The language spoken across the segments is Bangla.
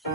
প্রিয়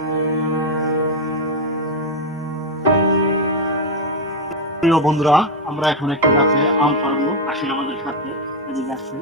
বন্ধুরা, আমরা এখন একটি গাছে আম পাড়বো। আসেন আমাদের সাথে। এদিকে আসেন।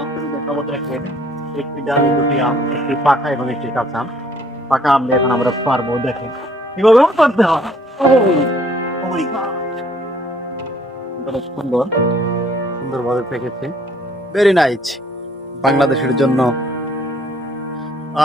আপনাদের দেখাবো দেখেন, একটি ডালে দুটি আম, একটি পাকা এবং একটি কাঁচা আম। পাকা আম দিয়ে এখন আমরা পারবো। দেখেন কিভাবে আম পারতে হয়। Oh my God! অনেক সুন্দর, সুন্দরভাবে পেকেছে। Very nice. বাংলাদেশের জন্য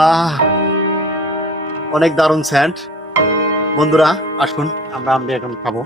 আহ অনেক দারুণ স্যান্ড। বন্ধুরা আসুন, আমরা আম দিয়ে এখন খাবো।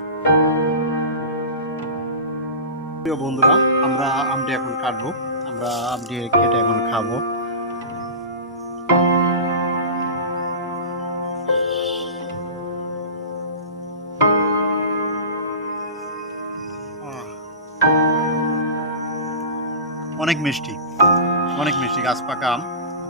প্রিয় বন্ধুরা, আমরা আমটি এখন কাটবো। আমরা আমটি কেটে এখন খাবো। অনেক মিষ্টি, অনেক মিষ্টি। গাছ পাকা আম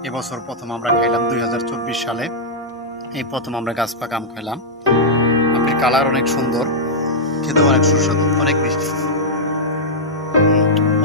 এবছর প্রথম আমরা খাইলাম 2024 সালে। এই প্রথম আমরা গাছ পাকা আম খাইলাম। আমটির কালার অনেক সুন্দর, খেতে অনেক সুস্বাদু, অনেক মিষ্টি,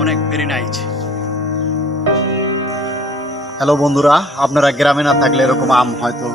অনেক ভেরি নাইস। হ্যালো বন্ধুরা, আপনারা গ্রামে না থাকলে এরকম আম হয়তো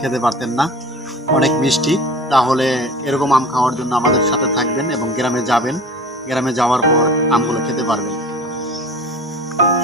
খেতে পারতেন না। অনেক মিষ্টি। তাহলে এরকম আম খাওয়ার জন্য আমাদের সাথে থাকবেন এবং গ্রামে যাবেন। গ্রামে যাওয়ার পর আমগুলো খেতে পারবেন।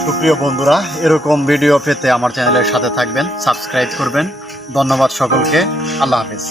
সুপ্রিয় বন্ধুরা, এরকম ভিডিও পেতে আমার চ্যানেলের সাথে থাকবেন, সাবস্ক্রাইব করবেন। ধন্যবাদ সকলকে। আল্লাহ হাফেজ।